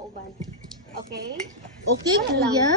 kauban. Okay? Okay, Wala kuya?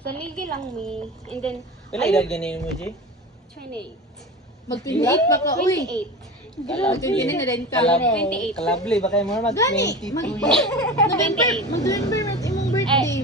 Sa ligi lang mi. And then, Pila edad ganin mo, G? 28. Mag-28 pa ka, uy. 28. Mag-29 na rin ka. 28. Kalabli, baka yung mga Gani, mag-22 mag- years. November, 28. mag-November mat imong birthday.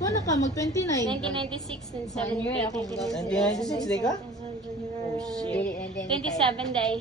Ano ka, mag-29. 1996 and 7 1 year ako 1996, di ka? Oh, shit. 27 day.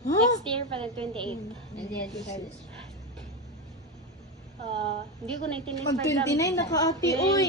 Ha? Next year pa ng 28. Hindi ko 1995. Mag-29 na ka, ate, uy.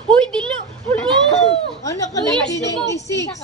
Uy, dilo! Hulo! Ano ka, Uy, 1996?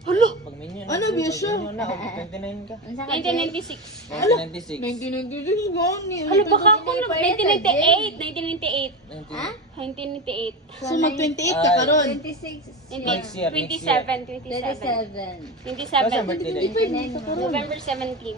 Hulo! Pag minyo Ano, pag Biosyo? minyo na, 29 ka. 1996. 1996. 1996, gani. Halo, baka ako na 1998. 1998. 19. 1998. So, mag-28 ka karon. 26. Next year, 27. 27. 27. Kasi 27. birthday day. 25 ka karon. November 17.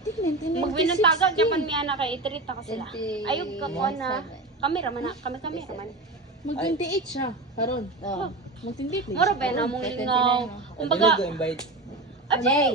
1996. Magwinuntaga, Japan mi anak kay itrita ka sila. 27. Ayog ka po na. Kameraman na, kami raman. Mag-28 siya, karon. Oh. Mag-28 please. Moro ba na mong lingaw. Kumbaga, Kumbaga, invite. Jay.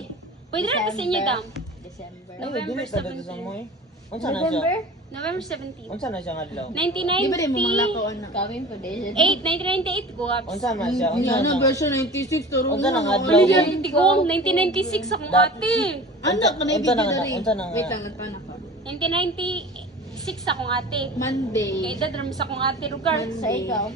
pwede na kasi niyo dam. December. November Dili pa dito sa 17. mo eh. Unsa na siya? November? November 17. Unsa na siya nga adlaw? Di ba rin mo manglakaw, anak? Kami po din. 1998 ko ups. Unsa na siya? Hindi Unsa na, na? version 96, turo Unsa na nga mo. adlaw? Ano yan? Tigong 1996 akong ate. Anak ka na Unsa ibigay na na nga? rin. Unsa na nga? Wait lang, at paano ka? 1996 akong ate. Kay Monday. edad ram sa akong ate lugar. Sa ikaw.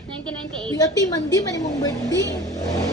'Uy, 1998. ate, Monday man imong birthday.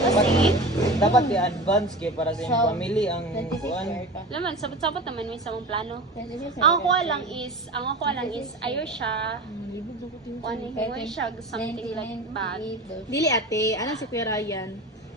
Kasi, Dapat i-advance kay para sa So, iyong family ang 26 kuan. year ka. naman, sabot-sabot naman may sa mong plano. 26 Ang ako year lang is, ayaw siya, ano, hingoy siya, something like that. 1998. Dili ate, anong si Kuya Ryan?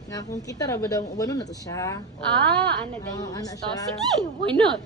Nga kung kita ra ba daw, ubano na to siya. Ano din Oo, ano gusto. siya. Sige, why not?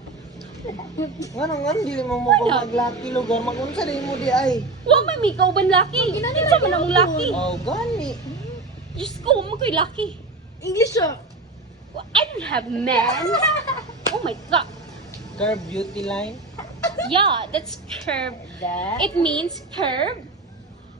Ngano dili mo mo ko maglaki lugar magunsa din mo di ay. Huwag may mikaw ban laki. Kinsa man ang laki. Oh, gani. Diyos ko, mo ko'y laki. English siya. I don't have man. Oh my God. Curve beauty line. Yeah, that's curve. That. It means curve.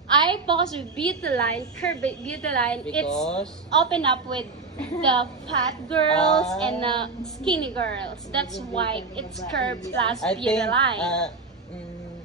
I focus with beauty line, curve beauty line. It's Because open up with the fat girls and the skinny girls. That's why it's curve plus I beauty think line. mm,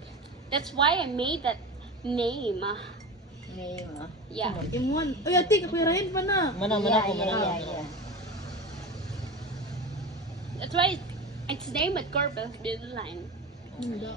That's why I made that name. Name. Yeah. Imuan. Uy, ate, Kuya Ryan pa na. mana ko mana. That's why it's named at curve plus beauty line.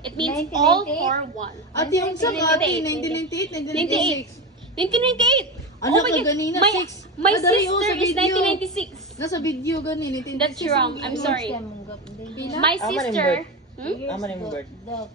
It means 1998? all for one. Ate, yung sa ka, ate, 1998, 1996. 1998. Ano my ka God. ganina, My, 6? my Dari, oh, sister sa is video. 1996. Nasa video gani, 1996. That's wrong. I'm sorry. Pila? My Ama na yung sister. birth. Hmm? Ama na yung birth.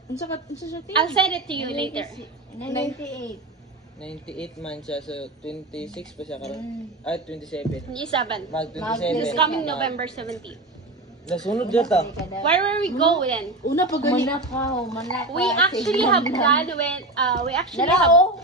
Unsa ka, unsa siya, ate? I'll send it to you later. 98. 98 man siya so 26 pa siya karon. Mm. Ay 27. 27. Mag This 27. coming November 17. Nasunod jata. Where will we go then? Una pa gani. Manaka. We actually have planned when we actually have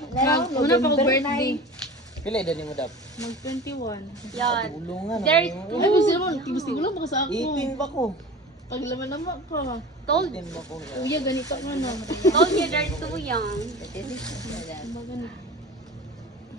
Una pa ko birthday. Pila edad nimo dap? Mag 21. yan. Tulungan. There Ay, mo sila mo, tibus-tibus lang baka sa ako. 18 pa ko. Paglaman naman ka. Told 18 pa ko. Kuya, ganito ka na. told you they're too young.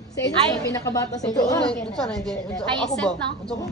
Sa isa Ay. sa pinakabata sa Ito doon. unsa na hindi? Ay, Ako set ba? na. Unsa ko?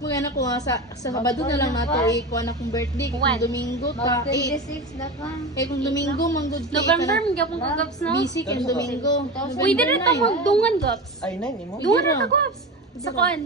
Mga anak ko nga sa Sabado na lang nato ikuha na kong birthday. Kung When? Domingo ta. Mag 8. 26 na ka. Eh kung Domingo, manggod ka. November, mga pong kagaps no? Busy kay Domingo. Pwede rin ito magdungan gaps. Ay 9 nimo. Dungan rin ito gaps. Sa kuan.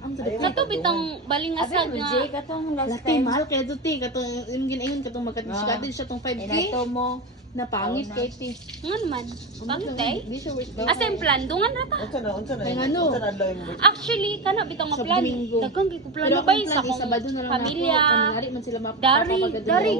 Ang Ay, Kato bitang balingasag Abi mo nga. Jay katong last Lati, time. mahal kaya duti. Katong, yung ginayon, katong magkatisigati siya tong 5K. Inato mo. Na pangit Oh, kay Tis. Nga naman. Bakit eh? Di siya worth Asa yung plan? Dungan rin ta. Unsa na? Ay, ano? Unsa na adlaw imong birthday? Actually, kana bitang nga Sa plan. Domingo. Dagang kay ko Pero plano ang ba plan sa is Sabado na lang pamilya. ako. Kanari man sila Dari,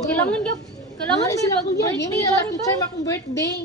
kailangan gyud. Kailangan Kanari may sila kuya. Give mag-birthday me dari lucky ba? charm akong birthday.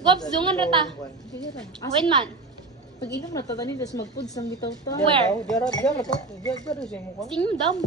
Gops, dungan ra ta. Sige ra. When man? Pag inom na tatani, tapos mag-foods ng bitaw ta. Where? Diara pa. Diara siya mo ko. Tingin dam.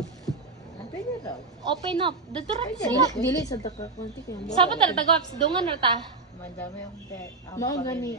Pwede daw. Open up. Dito ra Dili, sila. dili sa taka. Kwanti ko yung Sapa ta Gops, dungan ra ta. Madami akong pet. Mao gani.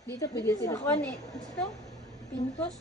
Dito pwede sila. Ako ni. Ito. Pintos.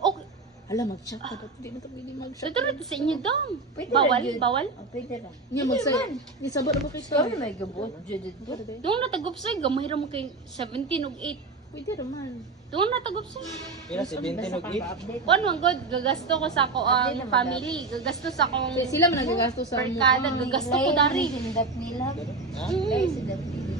Okay. Hala, mag-chat ka. Ba't di na ito pwede mag-chat? Dito ra sa inyo dam. Pwede Bawal, ra, Jud. bawal. Oh, pwede ra. Nga, mag-say. Di sabot na ba kayo? Kami may gabot. Judith ko. Dungan ra ta Gops ay gamay ra mo kay 17 ug 8. Pwede naman. Doon na tagop siya. Pila si 20 log it. Kuan man god, gagasto ko sa ko ang family, gagasto sa akong Sila man nagagasto sa perkada, gagasto ko dari. Sindak nila. Ha? Kaya sindak nila.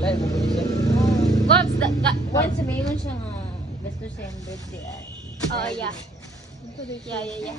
Lain mo ko siya. Gobs, Once sabihin mo siya nga, gusto siya yung birthday ay. oh yeah. Yeah.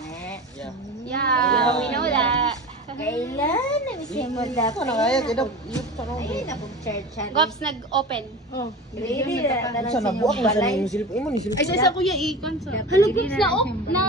Yeah. Yeah, we know that. Kailan? Namisay mo dapat. Ano kaya kida youth pa no. Ayun na pong church. Gobs nag-open. Oh, Ready na. Sa nabuak mo sa ning silip imo ni silip. Ay, sa kuya, ikon sa. Hello, Gobs na op, na